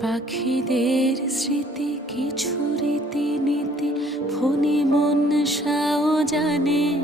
পাখিদের স্মৃতি কিছু রীতিনীতি ফণি মনসাও জানে।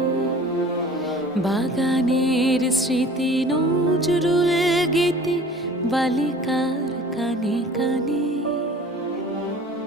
বাগানের স্মৃতি নজরুল গীতি বালিকার কানে কানে।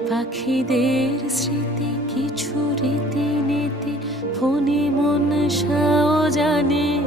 পাখিদের স্মৃতি কিছু রীতিনীতি ফণি মনসাও জানে।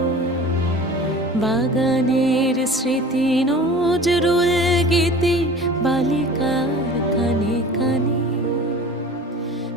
বাগানের স্মৃতি নজরুল গীতি বালিকার কানে কানে।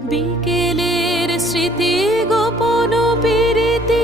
বিকেলের স্মৃতি গোপন প্রীতি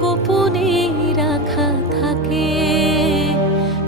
গোপনে রাখা থাকে।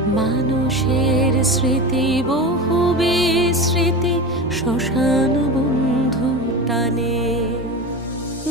মানুষের স্মৃতি বহু বিস্মৃতি শ্মশান বন্ধু টানে।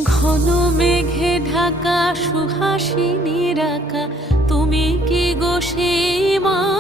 ঘন মেঘে ঢাকা সুহাসিনী রাখা তুমি কি গো সেই মা?